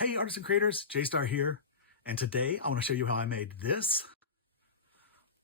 Hey artists and creators, J-Star here, and today I want to show you how I made this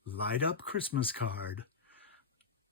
light up Christmas card.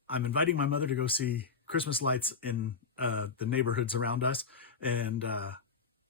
I'm inviting my mother to go see Christmas lights in the neighborhoods around us, and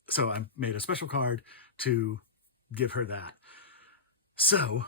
so I made a special card to give her that. So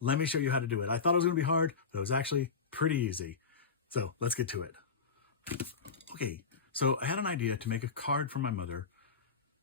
let me show you how to do it. I thought it was going to be hard, but it was actually pretty easy. So let's get to it. Okay, so I had an idea to make a card for my mother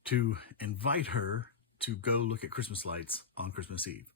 to invite her to go look at Christmas lights on Christmas Eve.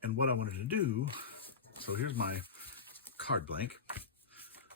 And what I wanted to do, so here's my card blank.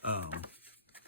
A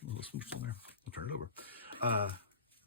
little smooch on there. I'll turn it over.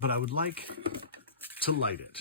But I would like to light it.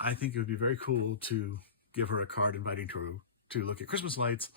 I think it would be very cool to give her a card inviting her to look at Christmas lights,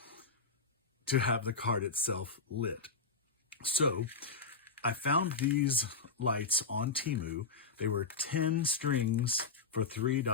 to have the card itself lit. So I found these lights on Temu. They were 10 strings for $3,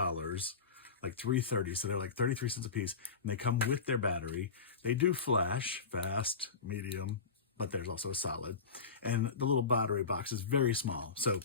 like $3.30. So they're like 33 cents a piece, and they come with their battery. They do flash, fast, medium, but there's also a solid. And the little battery box is very small. So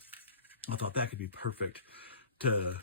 I thought that could be perfect to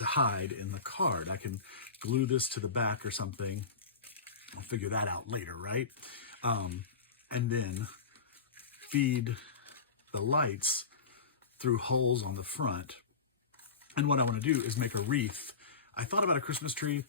hide in the card. I can glue this to the back or something. I'll figure that out later, right? And then feed the lights through holes on the front. And what I want to do is make a wreath. I thought about a Christmas tree,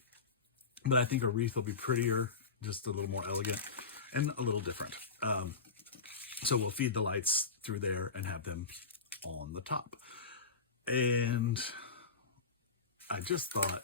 but I think a wreath will be prettier, just a little more elegant and a little different. So we'll feed the lights through there and have them on the top. And I just thought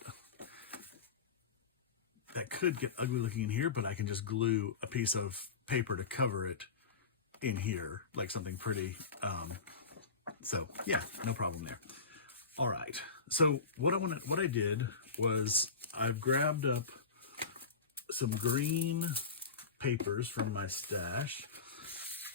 that could get ugly looking in here, but I can just glue a piece of paper to cover it in here, like something pretty. So yeah, no problem there. All right. So what I did was I've grabbed up some green papers from my stash,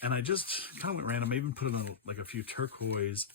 and I just kind of went random. I even put in like a few turquoise.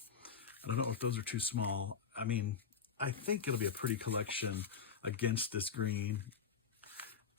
I don't know if those are too small. I mean, I think it'll be a pretty collection against this green,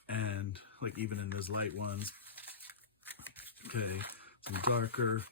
and like even in those light ones. Okay, some darker,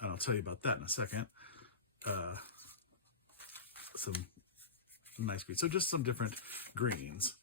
and I'll tell you about that in a second. Some nice greens. So just some different greens.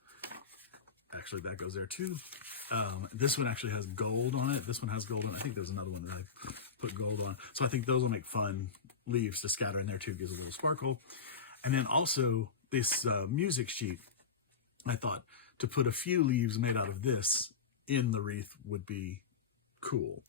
Actually, that goes there too. This one actually has gold on it. This one has gold on it. I think there's another one that I put gold on. So I think those will make fun leaves to scatter in there too. Gives a little sparkle. And then also this music sheet. I thought to put a few leaves made out of this in the wreath would be cool.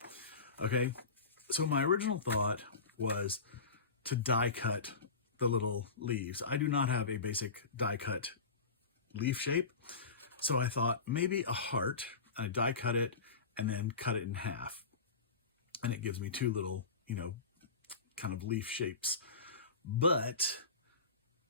Okay, so my original thought was to die cut the little leaves. I do not have a basic die cut leaf shape, so I thought maybe a heart. I die cut it and then cut it in half, and it gives me two little, kind of leaf shapes. But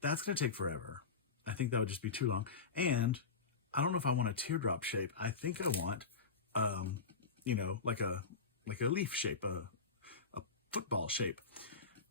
that's going to take forever. I think that would just be too long, and I don't know if I want a teardrop shape. I think I want like a leaf shape, a football shape.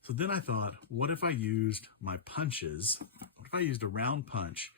So then I thought, what if I used my punches? What if I used a round punch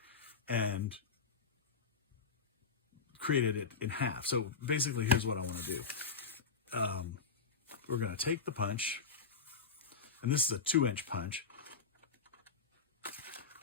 and created it in half? So basically, here's what I want to do. We're going to take the punch, and this is a 2-inch punch.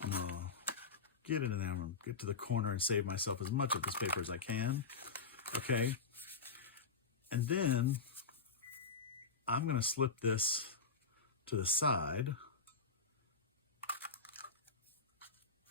I'm going to get it in there. I'm going to get to the corner and save myself as much of this paper as I can. Okay. And then I'm going to slip this to the side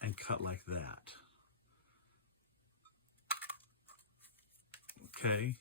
and cut like that. Okay.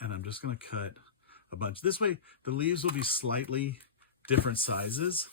And I'm just going to cut a bunch. This way, the leaves will be slightly different sizes.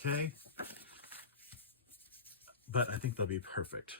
Okay. But I think they'll be perfect.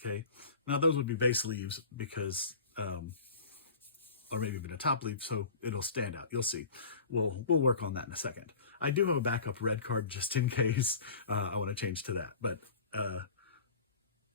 Okay, now those would be base leaves because, or maybe even a top leaf, so it'll stand out. You'll see. We'll work on that in a second. I do have a backup red card just in case I want to change to that, but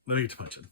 let me get to punching.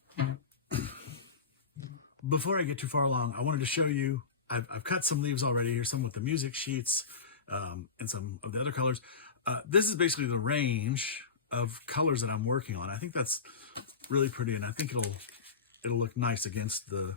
Before I get too far along, I wanted to show you, I've cut some leaves already. Here's some with the music sheets and some of the other colors. This is basically the range of colors that I'm working on. I think that's really pretty, and I think it'll look nice against the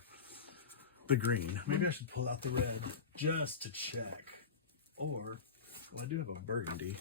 the green. Maybe I should pull out the red just to check. Or, well, I do have a burgundy.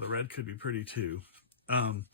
The red could be pretty too. Well,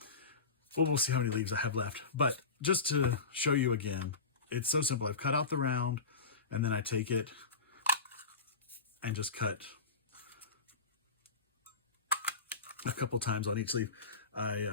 we'll see how many leaves I have left. But just to show you again, it's so simple. I've cut out the round, and then I take it and just cut a couple times on each leaf. I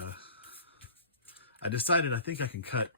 decided I think I can cut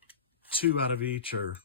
2 out of each, or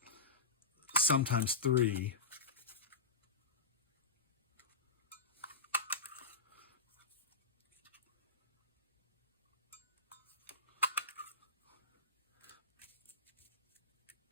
sometimes 3.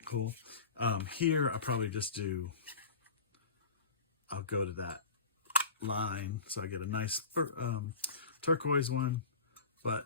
Cool. Here I'll probably just do, I'll go to that line so I get a nice turquoise one, but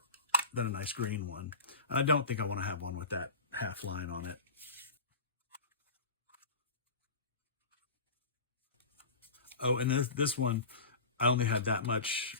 then a nice green one. And I don't think I want to have one with that half line on it. Oh, and this one, I only had that much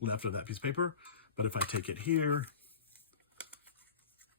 left of that piece of paper, but if I take it here,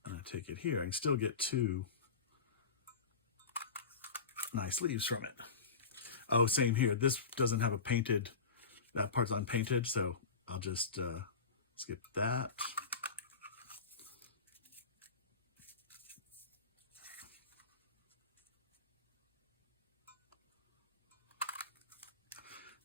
and I take it here, I can still get 2 nice leaves from it. Oh, same here. This doesn't have a painted, that part's unpainted, so I'll just skip that.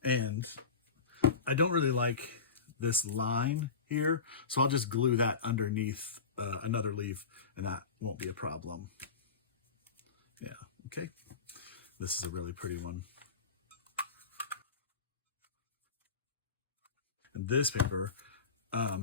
And I don't really like this line here, so I'll just glue that underneath another leaf, and that won't be a problem. Yeah, okay. This is a really pretty one. And this paper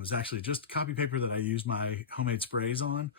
is actually just copy paper that I use my homemade sprays on,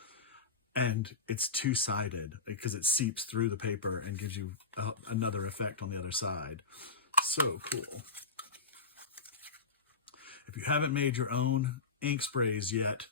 and it's 2-sided because it seeps through the paper and gives you another effect on the other side. So cool. If you haven't made your own ink sprays yet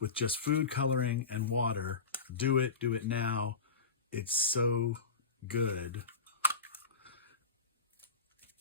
with just food coloring and water, do it now. It's so good.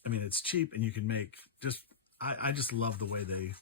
I mean, it's cheap, and you can make just, I just love the way they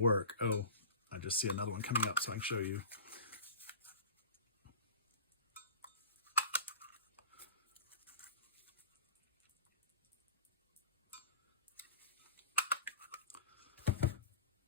work. Oh, I just see another one coming up so I can show you.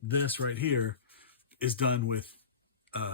This right here is done with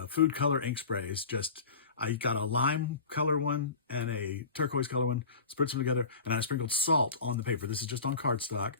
food color ink sprays. Just, I got a lime color one and a turquoise color one, spritzed them together, and I sprinkled salt on the paper. This is just on cardstock.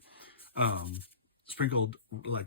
Sprinkled like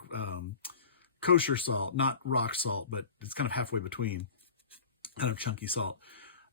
kosher salt, not rock salt, but it's kind of halfway between, kind of chunky salt,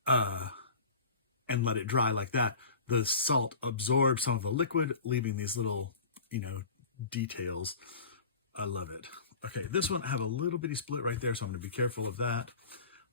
and let it dry like that. The salt absorbs some of the liquid, leaving these little, details. I love it. Okay, this one I have a little bitty split right there, so I'm going to be careful of that.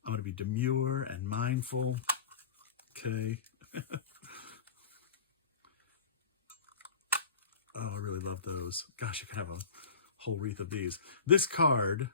I'm going to be demure and mindful. Okay. Oh, I really love those. Gosh, you could have a whole wreath of these. This card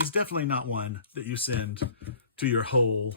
is definitely not one that you send to your whole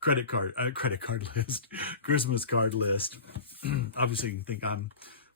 credit card list, Christmas card list. Obviously, you can think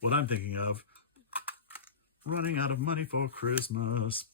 what I'm thinking of. Running out of money for Christmas.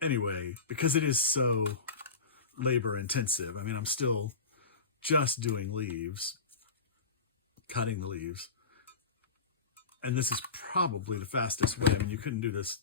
Anyway, because it is so labor intensive. I mean, I'm still just doing leaves, cutting the leaves. And this is probably the fastest way. I mean, you couldn't do this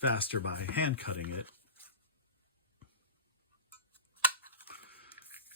faster by hand cutting it.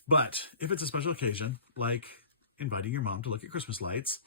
But if it's a special occasion, like inviting your mom to look at Christmas lights,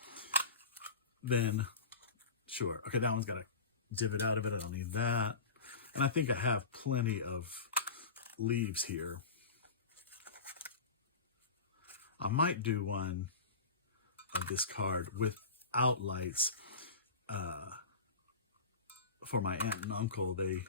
then sure. Okay, that one's got a divot out of it. I don't need that. And I think I have plenty of leaves here. I might do one of this card without lights for my aunt and uncle. They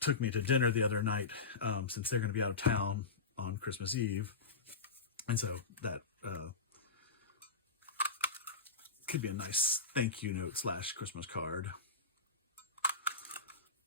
took me to dinner the other night since they're going to be out of town on Christmas Eve. And so that could be a nice thank you note / Christmas card.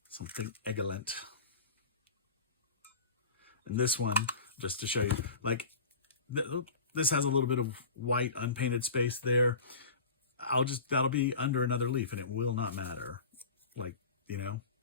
Something elegant. And this one, just to show you, like, this has a little bit of white unpainted space there. That'll be under another leaf and it will not matter. Like,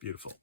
beautiful.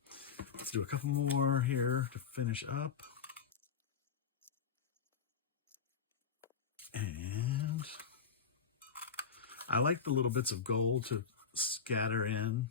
Let's do a couple more here to finish up. I like the little bits of gold to scatter in.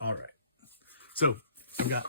All right. So we got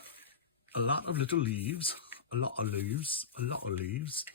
a lot of little leaves, a lot of leaves, a lot of leaves.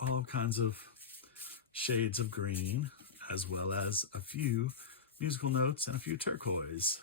All kinds of shades of green, as well as a few musical notes and a few turquoise,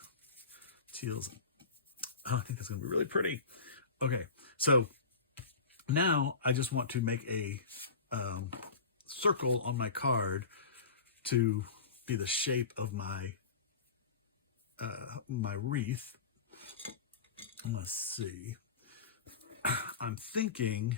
teals. Oh, I think that's going to be really pretty. Okay, so now I just want to make a circle on my card to be the shape of my my wreath. Let's see. I'm thinking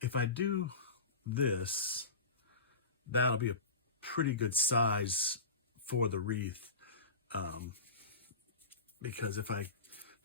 if I do this, that'll be a pretty good size for the wreath, because if I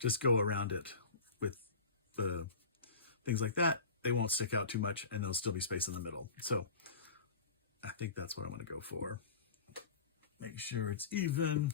just go around it with the things like that, they won't stick out too much and there'll still be space in the middle. So I think that's what I'm going to go for. Make sure it's even,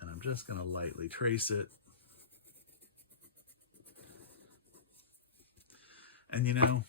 and I'm just going to lightly trace it. And you know,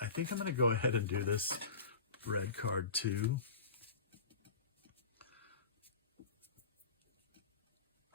I think I'm going to go ahead and do this red card too.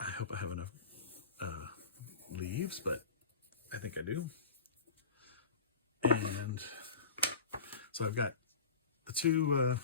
I hope I have enough leaves, but I think I do. And so I've got the two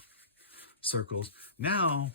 circles. Now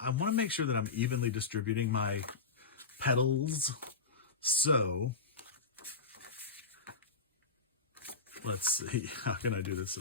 I want to make sure that I'm evenly distributing my petals. So let's see, how can I do this?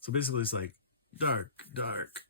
So basically it's like dark, dark.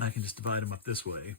I can just divide them up this way.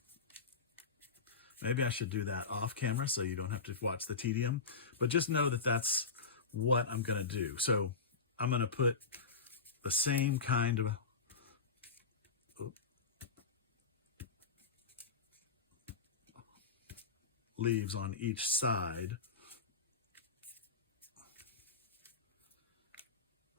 Maybe I should do that off camera so you don't have to watch the tedium, but just know that that's what I'm going to do. So I'm going to put the same kind of leaves on each side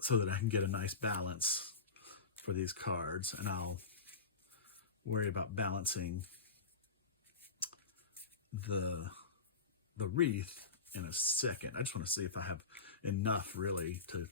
so that I can get a nice balance for these cards, and I'll worry about balancing the wreath in a second. I just want to see if I have enough really to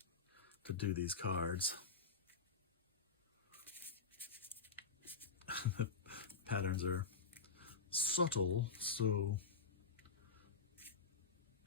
do these cards. The patterns are subtle, so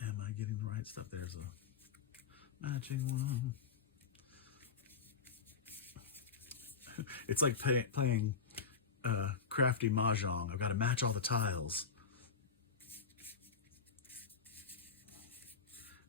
am I getting the right stuff? There's a matching one. It's like playing crafty mahjong. I've got to match all the tiles.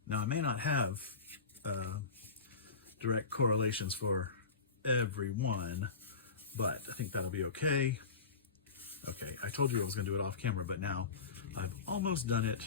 Now I may not have direct correlations for every one, but I think that'll be okay. Okay, I told you I was going to do it off camera, but now I've almost done it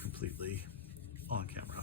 completely on camera.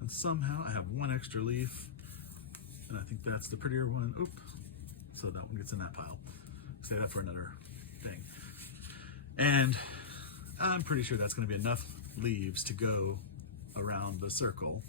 And somehow I have one extra leaf, and I think that's the prettier one. Oop, so that one gets in that pile. Save that for another thing. And I'm pretty sure that's going to be enough leaves to go around the circle.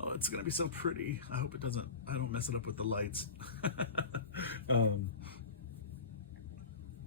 Oh, it's going to be so pretty. I hope I don't mess it up with the lights.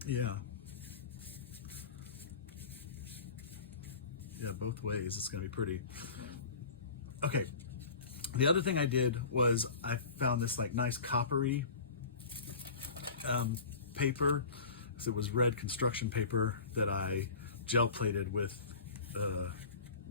Yeah. Yeah, both ways it's going to be pretty. Okay, the other thing I did was I found this like nice coppery paper. So it was red construction paper that I gel plated with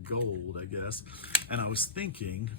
gold, I guess. And I was thinking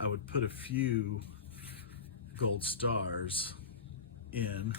I would put a few gold stars in,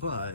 but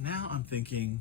now I'm thinking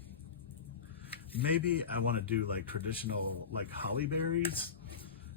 maybe I want to do like traditional like holly berries,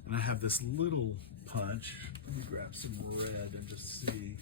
and I have this little punch. Let me grab some red and just see.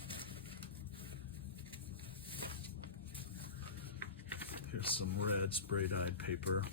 Here's some red spray dyed paper.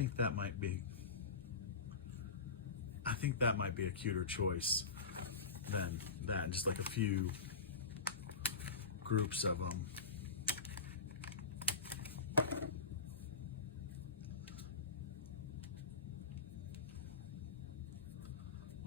think that might be, I think that might be a cuter choice than that. Just like a few groups of them.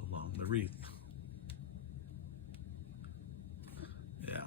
Along the wreath. Yeah.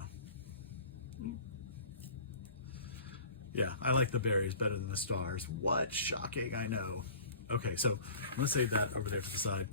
Yeah, I like the berries better than the stars. What? Shocking, I know. Okay, so let's save that over there to the side.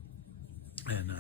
And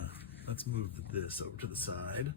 let's move this over to the side.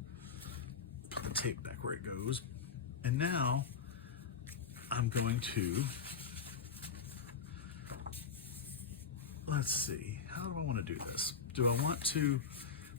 Put the tape back where it goes. And now I'm going to, let's see, how do I want to do this? Do I want to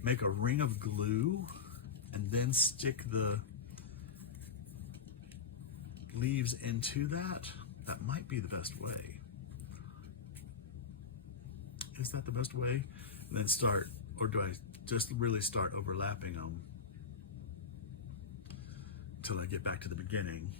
make a ring of glue and then stick the leaves into that? That might be the best way. Is that the best way? And then start, or do I just really start overlapping them till I get back to the beginning?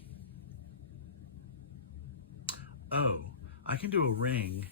Oh, I can do a ring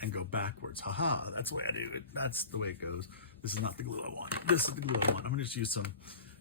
and go backwards. Haha, that's the way I do it. That's the way it goes. This is not the glue I want. This is the glue I want. I'm gonna just use some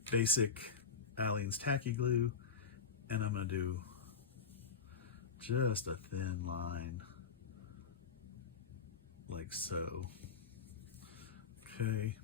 basic Aleene's tacky glue, and I'm gonna do just a thin line, like so. Okay.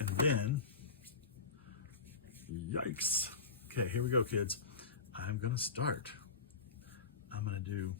And then, yikes. Okay, here we go, kids. I'm gonna start. I'm gonna do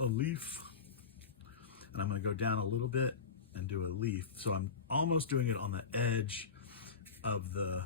a leaf, and I'm gonna go down a little bit and do a leaf. So I'm almost doing it on the edge of the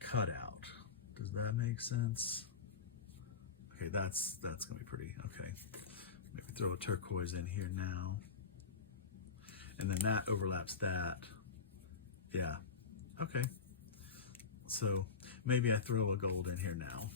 cutout. Does that make sense? Okay, that's gonna be pretty. Okay, maybe throw a turquoise in here now, and then that overlaps that. Yeah. Okay. So maybe I throw a gold in here now.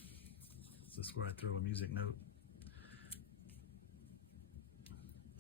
Is this where I throw a music note?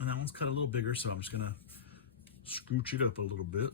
And that one's cut a little bigger, so I'm just gonna scooch it up a little bit.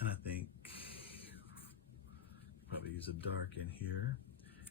And I think probably use a dark in here.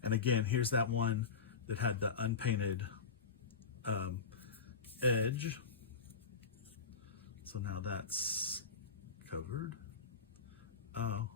And again, here's that one that had the unpainted edge. So now that's covered. Oh.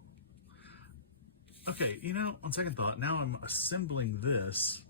Okay, you know, on second thought, now I'm assembling this.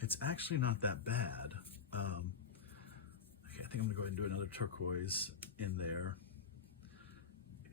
It's actually not that bad. Okay, I think I'm gonna go ahead and do another turquoise in there.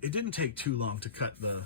It didn't take too long to cut the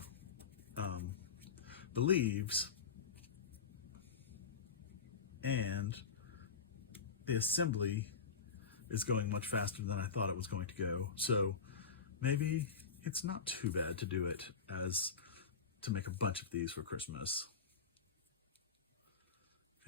leaves, and the assembly is going much faster than I thought it was going to go. So maybe it's not too bad to do it as to make a bunch of these for Christmas.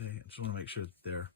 Okay, I just want to make sure that they're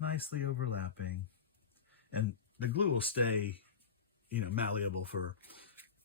nicely overlapping, and the glue will stay, you know, malleable for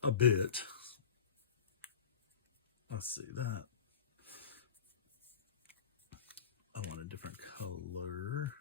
a bit. Let's see that. I want a different color.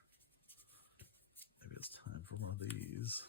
Maybe it's time for one of these.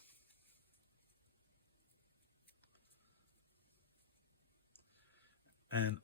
And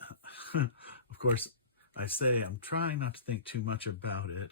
of course, I say I'm trying not to think too much about it.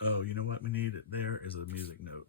Oh, you know what we need? There is a music note.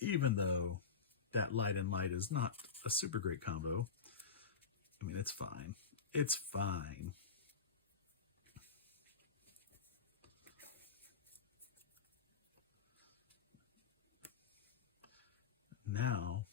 Even though that light and light is not a super great combo, I mean, it's fine. It's fine. Now,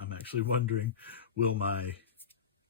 I'm actually wondering, will my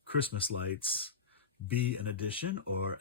Christmas lights be an addition or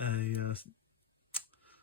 a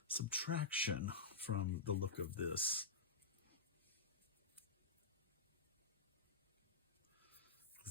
subtraction from the look of this?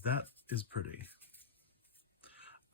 That is pretty.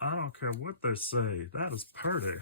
I don't care what they say. That is pretty.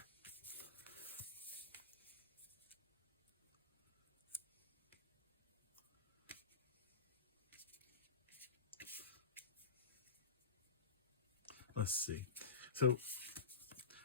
Let's see. So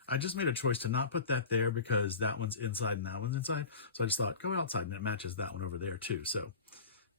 I just made a choice to not put that there because that one's inside and that one's inside. So I just thought, go outside, and it matches that one over there too. So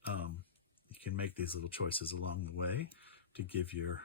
you can make these little choices along the way to give your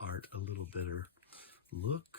art a little better look.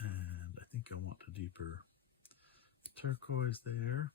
And I think I want a deeper turquoise there.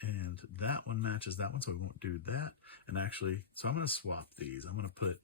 And that one matches that one, so we won't do that. And actually, so I'm going to swap these. I'm going to put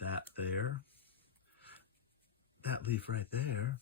that there, that leaf right there,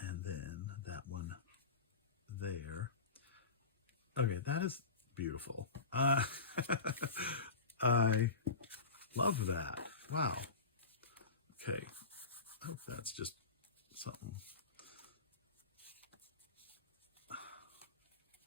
and then that one there. Okay, that is beautiful. I love that. Wow. Okay, I hope that's just something.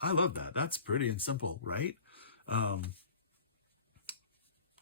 I love that. That's pretty and simple, right?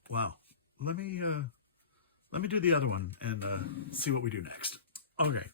Wow. Let me do the other one and see what we do next. Okay,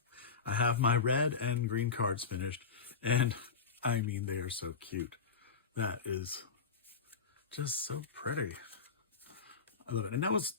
I have my red and green cards finished, and I mean, they are so cute. That is just so pretty. I love it. And that was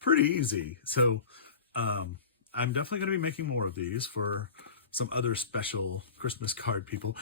pretty easy. So I'm definitely going to be making more of these for some other special Christmas card people.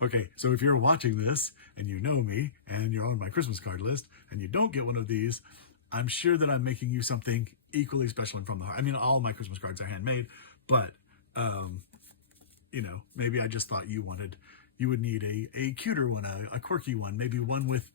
Okay, so if you're watching this and you know me and you're on my Christmas card list and you don't get one of these, I'm sure that I'm making you something equally special and from the heart. I mean, all my Christmas cards are handmade, but you know, maybe I just thought you would need a cuter one, a quirky one, maybe one with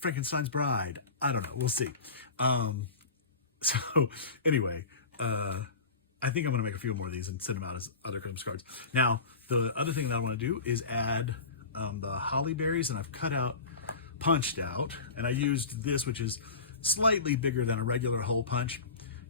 Frankenstein's Bride. I don't know. We'll see. So anyway, I think I'm going to make a few more of these and send them out as other Christmas cards. Now, the other thing that I want to do is add the holly berries, and I've punched out, and I used this, which is slightly bigger than a regular hole punch.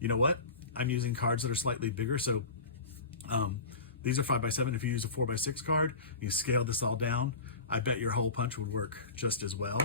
You know what? I'm using cards that are slightly bigger, so these are 5x7. If you use a 4x6 card, you scale this all down, I bet your hole punch would work just as well.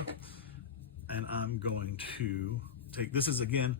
And I'm going to take, this is again,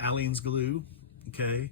Aleene's glue, okay?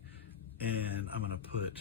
And I'm gonna put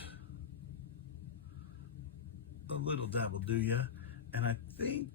a little dab will do ya. And I think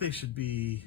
they should be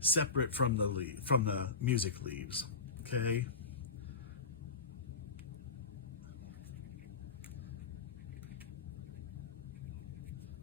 separate from the music leaves, okay?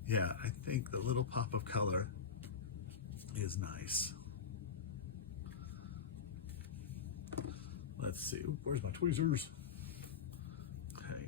Yeah, I think the little pop of color is nice. Let's see, where's my tweezers? Okay.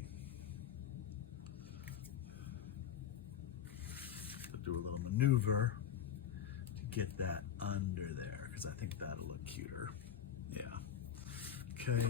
Do a little maneuver to get that under there, because I think that'll look cuter. Yeah. Okay.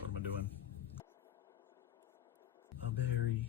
What am I doing? A berry.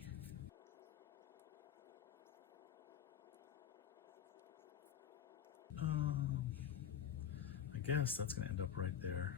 I guess that's gonna end up right there.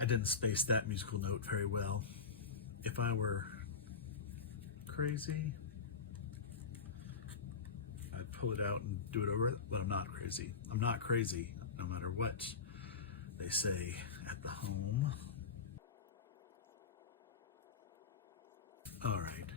I didn't space that musical note very well. If I were crazy, I'd pull it out and do it over it, but I'm not crazy. I'm not crazy, no matter what they say at the home. All right,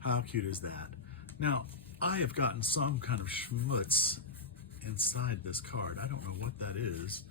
how cute is that? Now, I have gotten some kind of schmutz inside this card. I don't know what that is.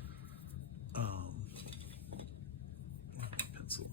Pencil.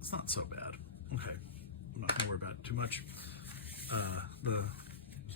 It's not so bad. Okay, I'm not gonna worry about it too much.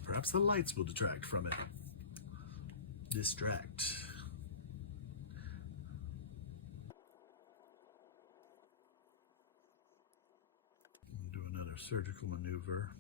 Perhaps the lights will detract from it. Distract. Do another surgical maneuver.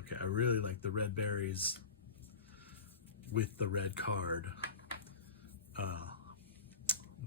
Okay, I really like the red berries with the red card.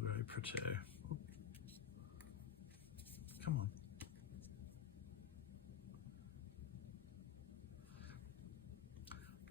Very pretty. Oh. Come on.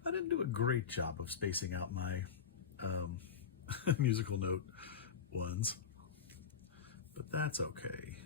I didn't do a great job of spacing out my musical note ones, but that's okay.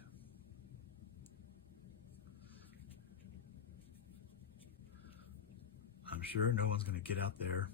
I'm sure no one's going to get out there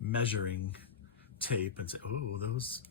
measuring tape and say, oh, those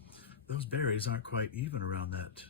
those berries aren't quite even around that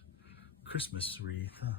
Christmas wreath, huh?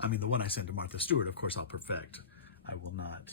I mean, the one I sent to Martha Stewart, of course, I'll perfect. I will not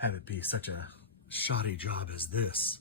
have it be such a shoddy job as this.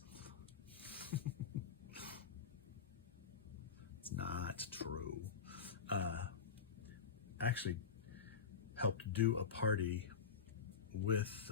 It's not true. Actually helped do a party with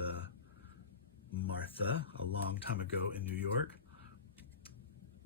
Martha a long time ago in New York.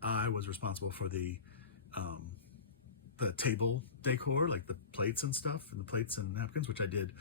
I was responsible for the table decor, like the plates and stuff, and the plates and napkins, which I did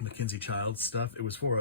Mackenzie Childs stuff. It was for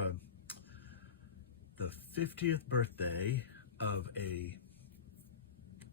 the 50th birthday of a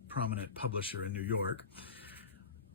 prominent publisher in New York.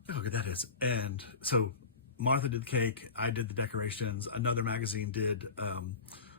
Look how good that is. And so Martha did the cake, I did the decorations, another magazine did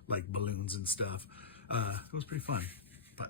like balloons and stuff. It was pretty fun. But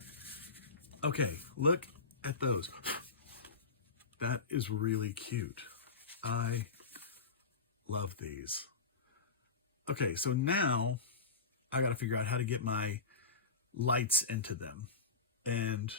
okay, look at those. That is really cute. I love these. Okay, so now I got to figure out how to get my lights into them. And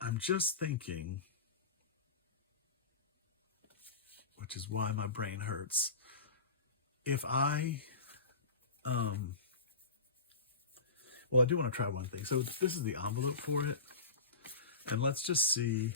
I'm just thinking, which is why my brain hurts, if I, well, I do want to try one thing. So this is the envelope for it. And let's just see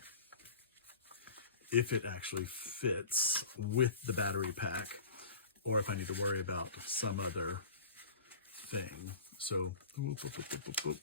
if it actually fits with the battery pack, or if I need to worry about some other thing. So, whoop, whoop, whoop, whoop, whoop.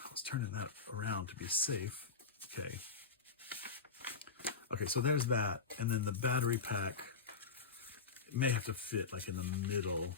I was turning that around to be safe. Okay. Okay, so there's that. And then the battery pack, it may have to fit like in the middle.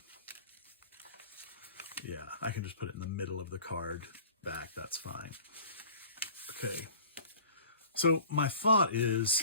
Yeah, I can just put it in the middle of the card back. That's fine. Okay. So my thought is,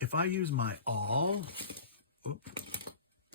if I use my awl,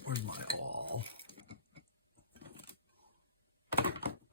where's my awl?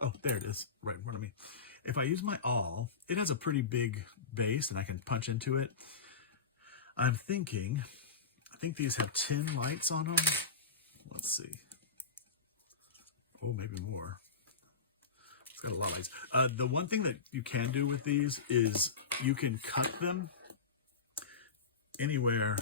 Oh, there it is, right in front of me. If I use my awl, it has a pretty big base and I can punch into it. I'm thinking, I think these have 10 lights on them. Let's see. Oh, maybe more. It's got a lot of lights. The one thing that you can do with these is you can cut them anywhere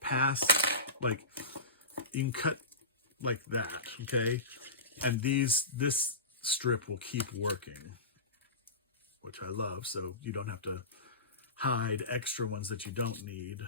past, like, you can cut like that, okay? And this strip will keep working, which I love, so you don't have to hide extra ones that you don't need.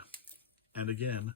And again,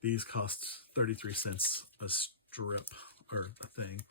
these cost 33 cents a strip, or a thing.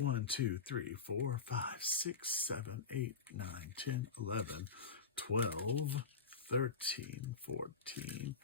1, 2, 3, 4, 5, 6, 7, 8, 9, 10, 11, 12, 13, 14,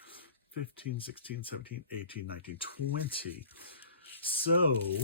15, 16, 17, 18, 19, 20. So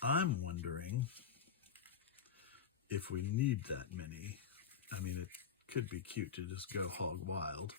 I'm wondering if we need that many. I mean, it could be cute to just go hog wild.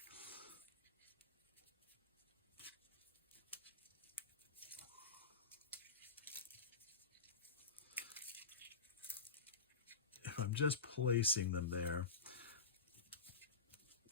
If I'm just placing them there,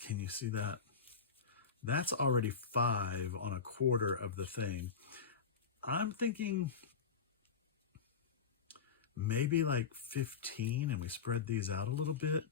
can you see that? That's already 5 on a quarter of the thing. I'm thinking maybe like 15, and we spread these out a little bit.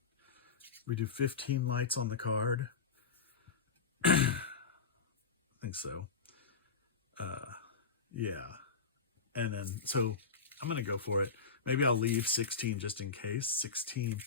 We do 15 lights on the card. I think so. Yeah. And then, so I'm going to go for it. Maybe I'll leave 16 just in case. 16.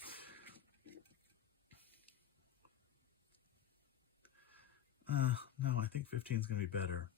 No, I think 15 is going to be better.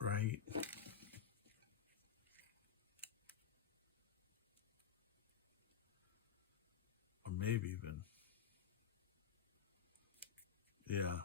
Right? Or maybe even, yeah,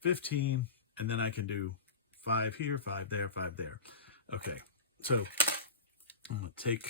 15, and then I can do 5 here, 5 there, 5 there. Okay, so I'm going to take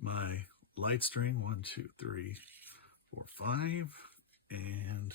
my light string, 1, 2, 3, 4, 5, and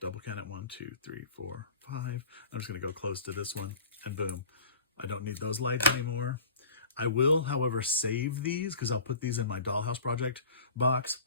double count it, 1, 2, 3, 4, 5. I'm just going to go close to this one, and boom. I don't need those lights anymore. I will, however, save these because I'll put these in my dollhouse project box.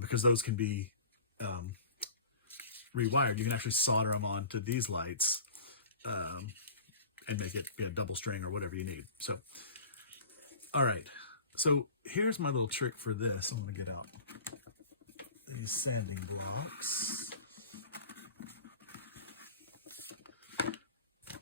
because those can be rewired. You can actually solder them onto these lights and make it double string or whatever you need. So, all right. So here's my little trick for this. I'm going to get out these sanding blocks.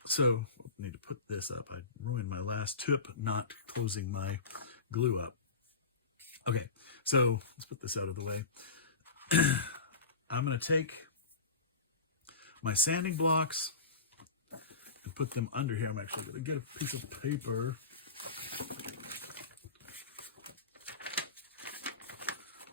So I need to put this up. I ruined my last tip not closing my glue up. Okay, so let's put this out of the way. I'm going to take my sanding blocks and put them under here. I'm actually going to get a piece of paper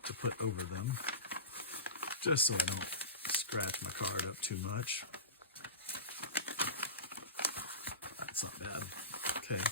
to put over them, just so I don't scratch my card up too much. That's not bad. Okay.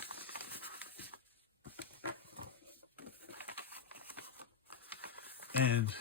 And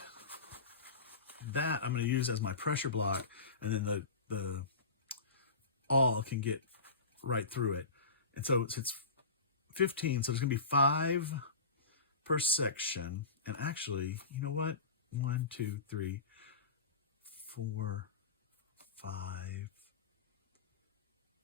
that I'm going to use as my pressure block, and then the awl can get right through it. And so it's 15, so there's going to be 5 per section. And actually, you know what? 1, 2, 3, 4, 5.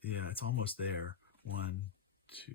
Yeah, it's almost there. 1, 2,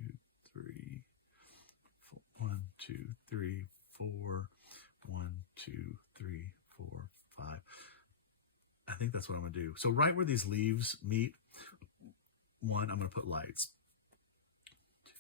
3, 4, 1, 2, 3, 4. 1, 2, 3, 4, 5. I think that's what I'm going to do. So right where these leaves meet, I'm going to put lights. 2,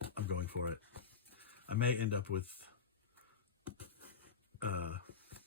3, 4. I'm going for it. I may end up with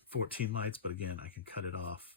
14 lights, but again, I can cut it off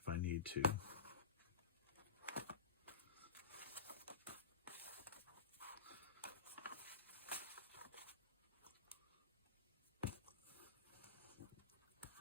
if I need to.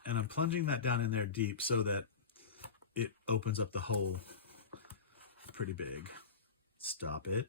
And I'm plunging that down in there deep so that it opens up the hole pretty big. Stop it.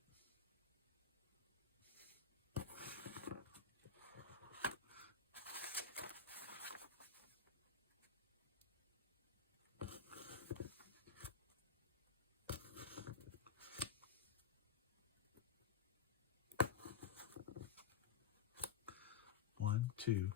One, 2,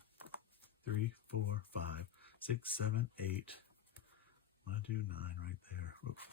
3, 4, 5, 6, 7, 8. I'm going to do 9 right there. Oops.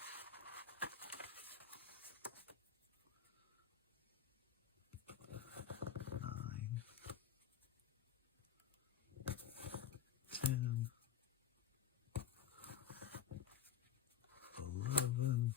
9, 10, 11,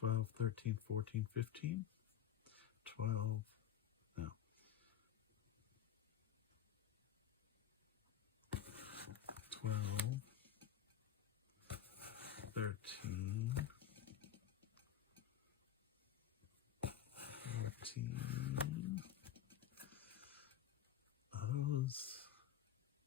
12, 13, 14, 15, 12, no. 12, 13, 14.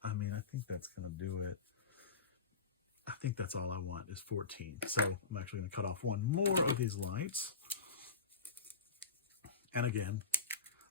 I mean, I think that's going to do it. I think that's all I want is 14. So I'm actually going to cut off one more of these lights. And again,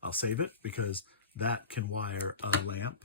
I'll save it because that can wire a lamp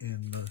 in the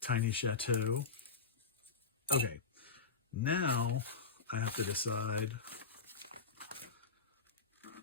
tiny chateau. Okay, now I have to decide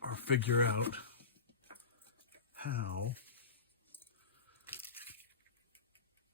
or figure out how,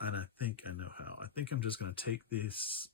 and I think I know how. I think I'm just going to take this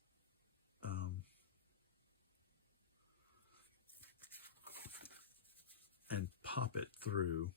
and pop it through,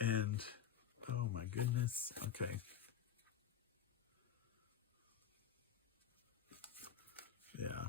and oh my goodness, okay. Yeah.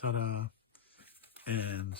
Ta-da. And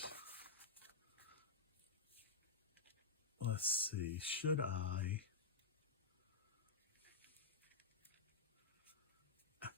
let's see, should I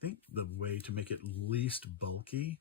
think the way to make it least bulky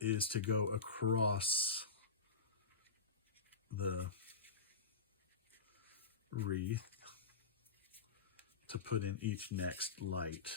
is to go across the wreath to put in each next light.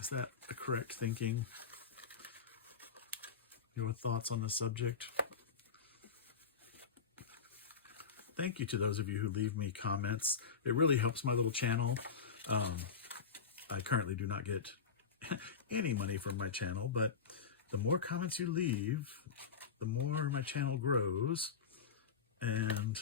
Is that the correct thinking? Your thoughts on the subject? Thank you to those of you who leave me comments. It really helps my little channel. I currently do not get any money from my channel, but the more comments you leave, the more my channel grows, and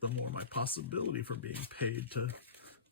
the more my possibility for being paid to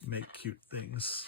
make cute things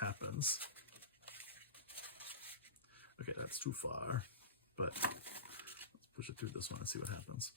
happens. Okay, that's too far, but let's push it through this one and see what happens.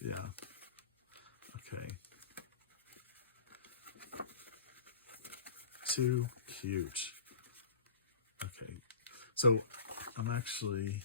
Yeah. Okay. Too cute. Okay. So I'm actually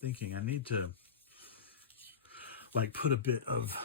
thinking I need to like put a bit of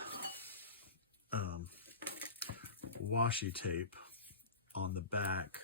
washi tape on the back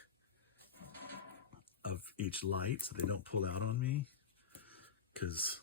of each light so they don't pull out on me, because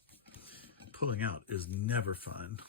pulling out is never fun.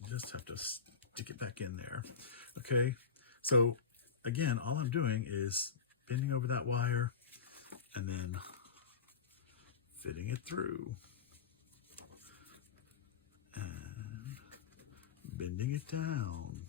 You just have to stick it back in there. Okay, so again, all I'm doing is bending over that wire and then fitting it through and bending it down.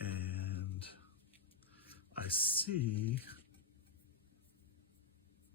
And I see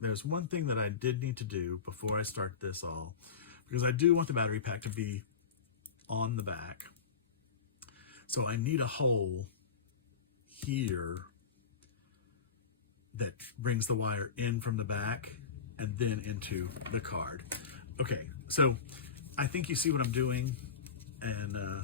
there's one thing that I did need to do before I start this all, because I do want the battery pack to be on the back. So I need a hole here that brings the wire in from the back and then into the card. Okay, so I think you see what I'm doing, and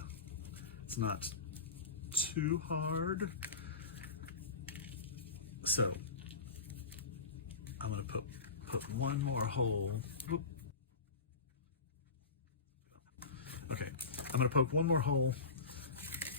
it's not too hard. So I'm gonna put one more hole. Whoop. Okay, I'm gonna poke one more hole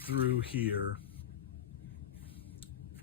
through here.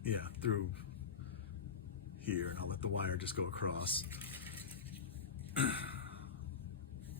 Yeah, through here, and I'll let the wire just go across.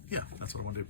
Yeah, that's what I want to do.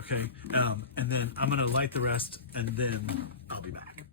Okay, and then I'm gonna light the rest, and then I'll be back.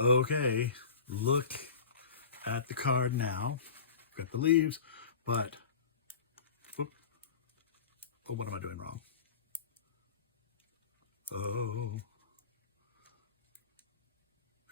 Okay, look at the card now. Got the leaves, but whoop, oh, what am I doing wrong? Oh,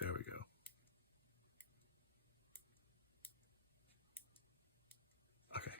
there we go. Okay.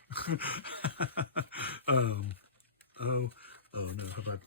Oh no, have I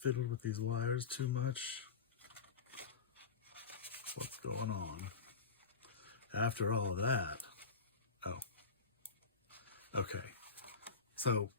fiddled with these wires too much? What's going on? After all of that, oh, okay. So,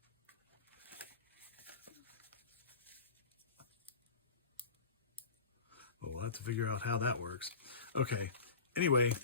well, we'll have to figure out how that works. Okay, anyway,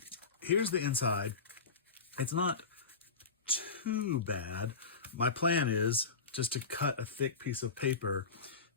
here's the inside. It's not too bad. My plan is just to cut a thick piece of paper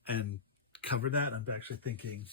and cover that. I'm actually thinking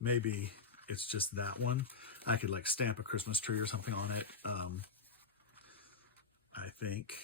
maybe it's just that one. I could like stamp a Christmas tree or something on it. I think,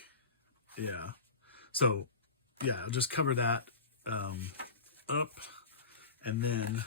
yeah. So yeah, I'll just cover that up, and then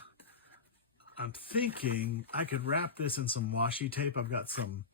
I'm thinking I could wrap this in some washi tape. I've got some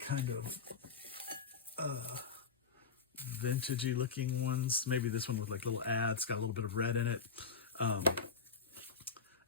kind of vintagey looking ones. Maybe this one with like little ads, got a little bit of red in it.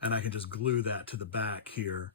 And I can just glue that to the back here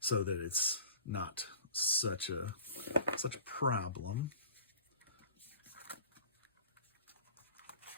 so that it's not such a problem.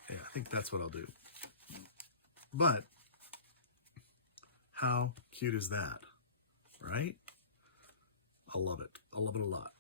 Yeah, I think that's what I'll do. But how cute is that, right? I love it. I love it a lot.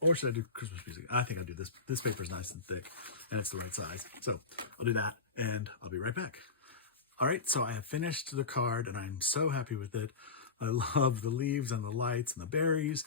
Or should I do Christmas music? I think I'll do this. This paper is nice and thick, and it's the right size. So I'll do that, and I'll be right back. All right, so I have finished the card, and I'm so happy with it. I love the leaves and the lights and the berries.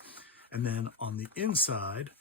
And then on the inside,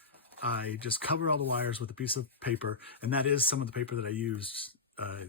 I just cover all the wires with a piece of paper, and that is some of the paper that I used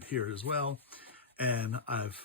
here as well. And I've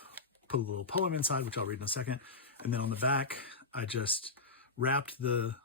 put a little poem inside, which I'll read in a second. And then on the back, I just wrapped the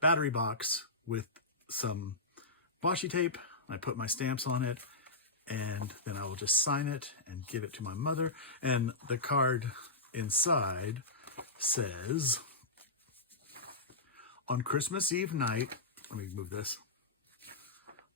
battery box with some washi tape. I put my stamps on it, And then I will just sign it and give it to my mother. And the card inside says, on Christmas Eve night, let me move this.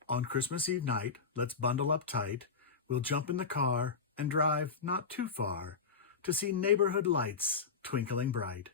On Christmas Eve night, let's bundle up tight. We'll jump in the car and drive not too far to see neighborhood lights twinkling bright.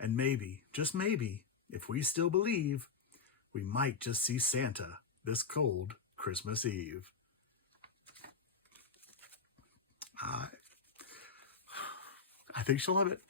And maybe, just maybe, if we still believe, we might just see Santa this cold Christmas Eve. I think she'll love it.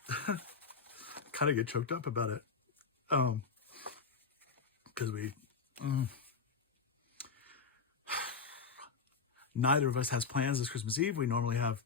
Kind of get choked up about it. Because neither of us has plans this Christmas Eve. We normally have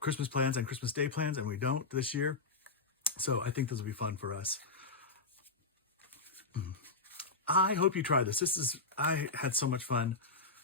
Christmas plans and Christmas Day plans, and we don't this year. So I think this will be fun for us. I hope you try this. I had so much fun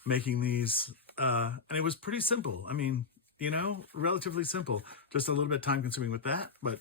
making these, and it was pretty simple. I mean, you know, relatively simple. Just a little bit time consuming with that, but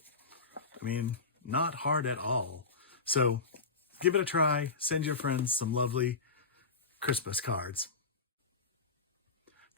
I mean, not hard at all. So give it a try. Send your friends some lovely Christmas cards.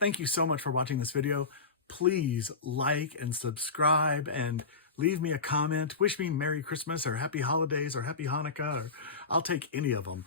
Thank you so much for watching this video. Please like and subscribe and leave me a comment. Wish me Merry Christmas or Happy Holidays or Happy Hanukkah, or I'll take any of them.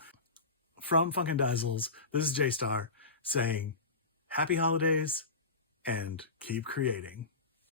From Funkin' Dazzles, this is J-Star saying Happy Holidays and keep creating.